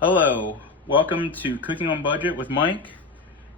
Hello, welcome to Cooking on Budget with Mike,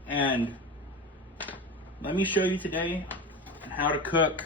and let me show you today how to cook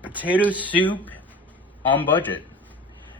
potato soup on budget.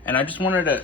And I just wanted to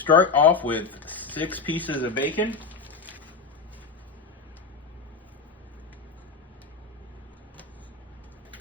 start off with 6 pieces of bacon,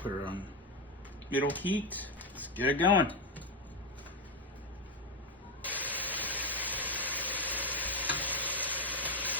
put it on middle heat, let's get it going.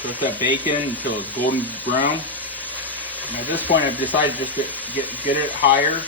Cook that bacon until it's golden brown. And at this point, I've decided just to get it higher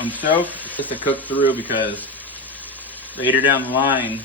on stove, just to cook through, because later down the line,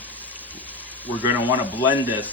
we're going to want to blend this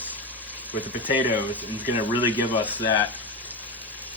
with the potatoes, and it's going to really give us that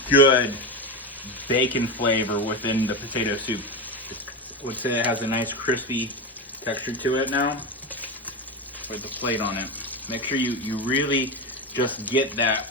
good bacon flavor within the potato soup. I would say it has a nice crispy texture to it now with the plate on it. Make sure you really just get that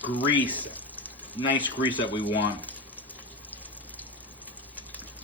grease, nice grease that we want.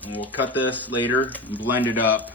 And we'll cut this later and blend it up.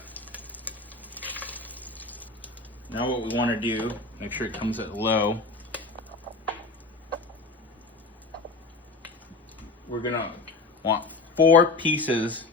Now what we want to do, make sure it comes at low. We're gonna want 4 pieces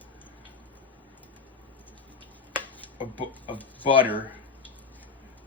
of butter.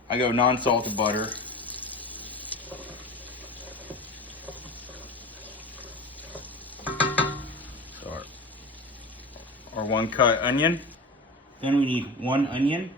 I go non-salted butter. Or 1 cut onion. Then we need 1 onion.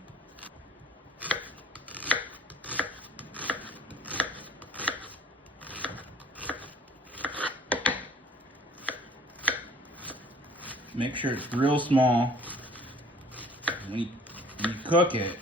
Make sure it's real small. When you cook it,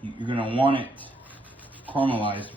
you're gonna want it caramelized,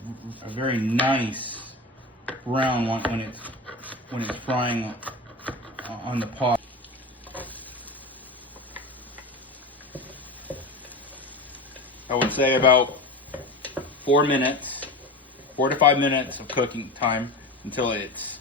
a very nice brown one when it's frying on the pot. I would say about 4 to 5 minutes of cooking time until it's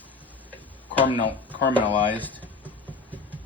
caramelized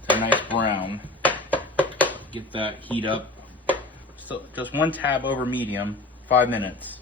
to a nice brown. Get that heat up. So just 1 tab over medium, 5 minutes.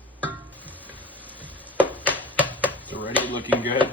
It's already looking good.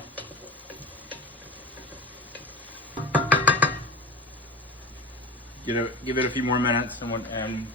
Give it a few more minutes, and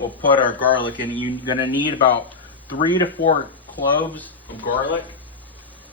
we'll put our garlic in. You're gonna need about 3 to 4 cloves of garlic,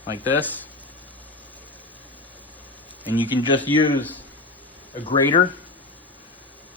like this. And you can just use a grater.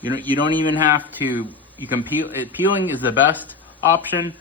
You don't even have to. You can peel it. Peeling is the best option,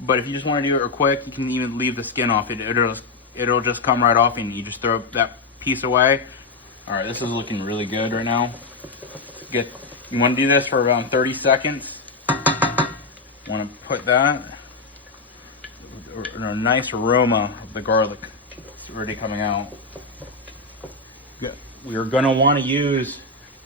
but if you just want to do it real quick, you can even leave the skin off. It'll just come right off, and you just throw that piece away. All right, this is looking really good right now. You want to do this for around 30 seconds. Want to put that, a nice aroma of the garlic. It's already coming out. We are going to want to use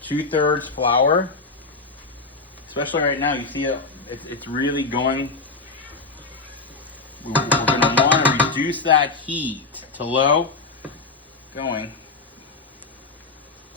2/3 flour, especially right now. You see it's really going. We're going to want to reduce that heat to low. Going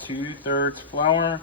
2/3 flour.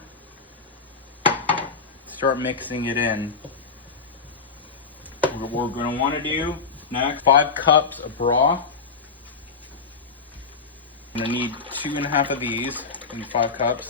Start mixing it in. What we're going to want to do next, 5 cups of broth. I'm going to need 2.5 of these. I need 5 cups.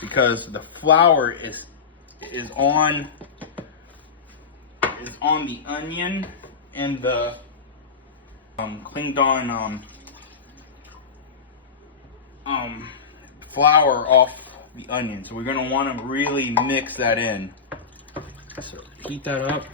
Because the flour is on the onion and the clinged on flour off the onion. So we're going to want to really mix that in. So heat that up.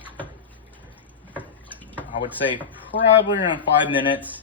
I would say probably around 5 minutes.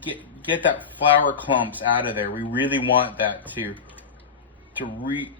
Get that flour clumps out of there. We really want that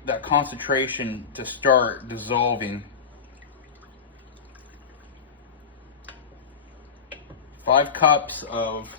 that concentration to start dissolving. 5 cups of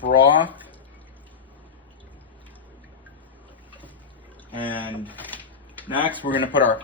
broth. And next we're going to put our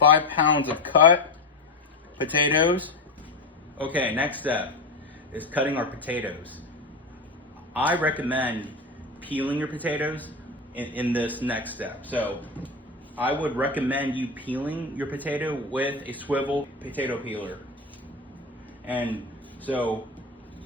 5 pounds of cut potatoes. Okay, next step is cutting our potatoes. I recommend peeling your potatoes in this next step. So I would recommend you peeling your potato with a swivel potato peeler. And so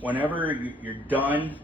whenever you're done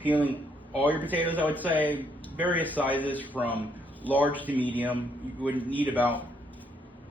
peeling all your potatoes, I would say various sizes from large to medium, you would need about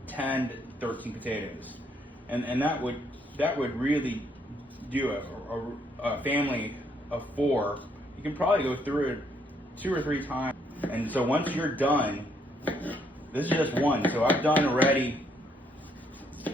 10 to 13 potatoes. And that would really do a family of 4. You can probably go through it 2 or 3 times. And so once you're done, this is just 1. So I've done already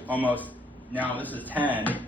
almost, now this is 10,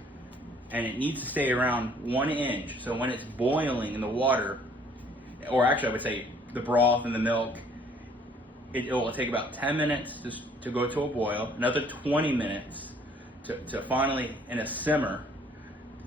and it needs to stay around 1 inch. So when it's boiling in the water, or actually I would say the broth and the milk, it will take about 10 minutes to go to a boil, another 20 minutes to finally in a simmer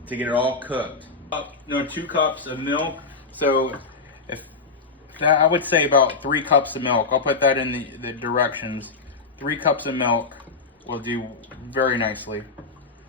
to get it all cooked. 2 cups of milk. So if that, I would say about 3 cups of milk. I'll put that in the directions. 3 cups of milk will do very nicely.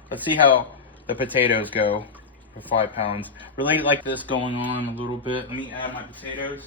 Let's see how the potatoes go for 5 pounds. Really like this going on a little bit. Let me add my potatoes.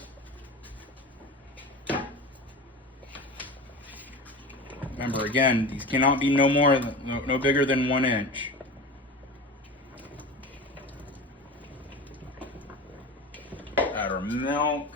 Remember again, these cannot be no bigger than 1 inch. Add our milk.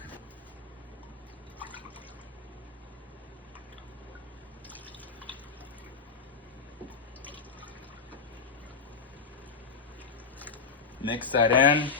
Mix that in.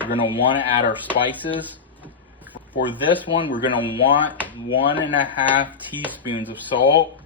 We're going to want to add our spices. For this one, we're going to want 1.5 teaspoons of salt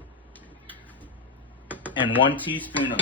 and 1 teaspoon of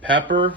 pepper.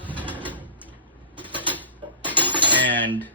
And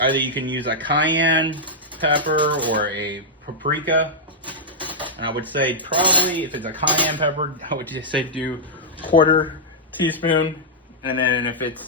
either you can use a cayenne pepper or a paprika. And I would say probably if it's a cayenne pepper, I would just say do 1/4 teaspoon. And then if it's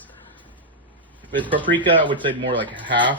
paprika, I would say more like 1/2.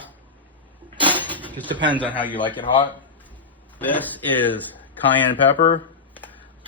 Just depends on how you like it hot. This is cayenne pepper.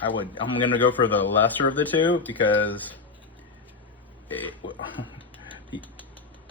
I'm gonna go for the lesser of the 2 because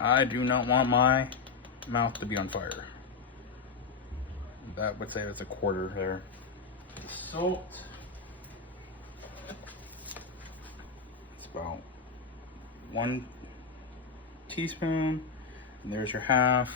I do not want my mouth to be on fire. That would say that's 1/4 there. Salt. It's about 1 teaspoon. And there's your 1/2.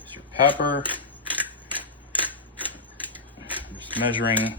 There's your pepper. Just measuring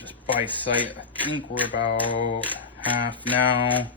just by sight. I think we're about 1/2 now.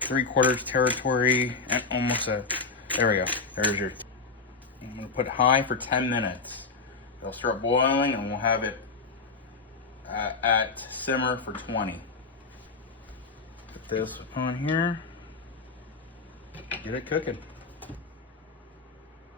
3/4 territory and almost there we go. There's your, I'm gonna put high for 10 minutes. It'll start boiling and we'll have it at simmer for 20. Put this on here, get it cooking.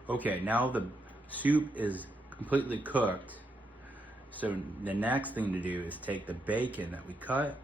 Okay, now the soup is completely cooked. So the next thing to do is take the bacon that we cut,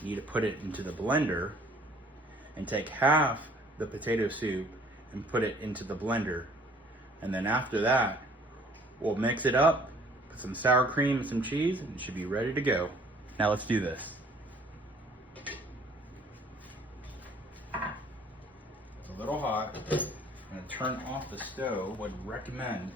you need to put it into the blender, and take 1/2 the potato soup and put it into the blender. And then after that, we'll mix it up, put some sour cream and some cheese, and it should be ready to go. Now let's do this. It's a little hot. I'm gonna turn off the stove. Would recommend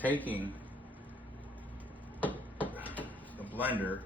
taking the blender's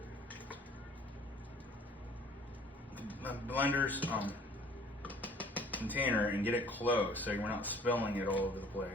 container and get it close so you're not spilling it all over the place.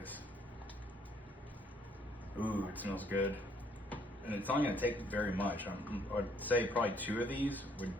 Ooh, it smells good. And it's only going to take very much. I would say probably 2 of these would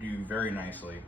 do very nicely.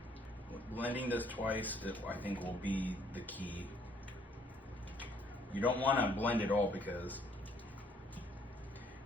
Blending this twice, I think, will be the key. You don't want to blend it all because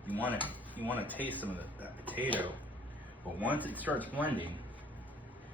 you want to taste some of that potato. But once it starts blending,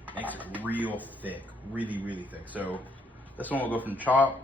it makes it real thick, really, really thick. So this one will go from chop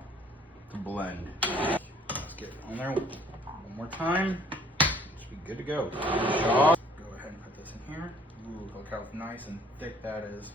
to blend. Let's get it on there one more time. Should be good to go. Chop. Go ahead and put this in here. Ooh, look how nice and thick that is.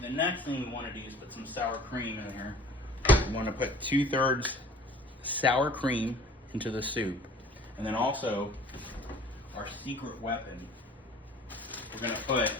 The next thing we want to do is put some sour cream in here. We want to put 2/3 sour cream into the soup. And then also our secret weapon, we're gonna put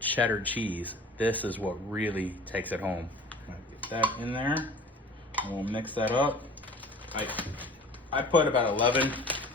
cheddar cheese. This is what really takes it home. I'm gonna get that in there, and we'll mix that up. I put about 11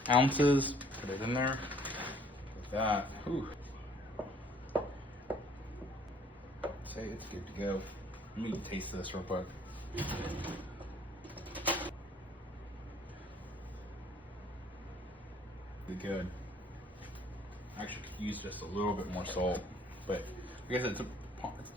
ounces, put it in there, like that. Whew. Say it's good to go. Let me taste this real quick. Really good. Actually could use just a little bit more salt, but I guess it's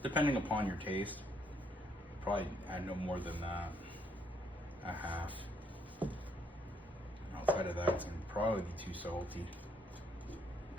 depending upon your taste. Probably add no more than that, a half. And outside of that, it's gonna probably be too salty.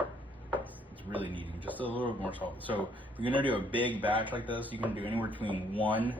It's really needing just a little bit more salt. So if you're gonna do a big batch like this, you can do anywhere between 1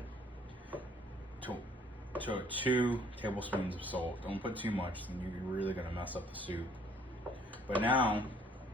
to 2 tablespoons of salt. Don't put too much, then you're really gonna mess up the soup. But now,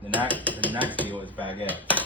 the next deal is baguette. I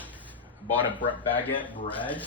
bought a baguette bread.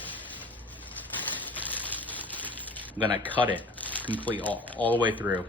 I'm gonna cut it complete all the way through.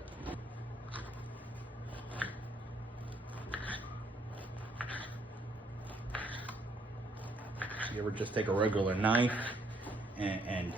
So you ever just take a regular knife and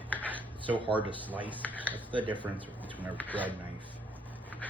it's so hard to slice? That's the difference between a bread knife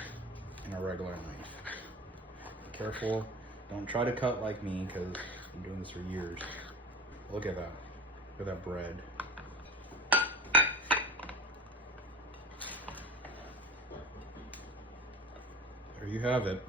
and a regular knife. Be careful, don't try to cut like me because I'm doing this for years. Look at that. Look at that bread. There you have it.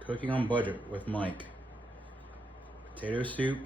Cooking on budget with Mike. Potato soup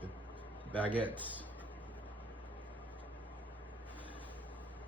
with baguettes.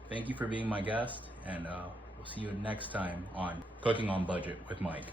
Thank you for being my guest, and we'll see you next time on Cooking on Budget with Mike.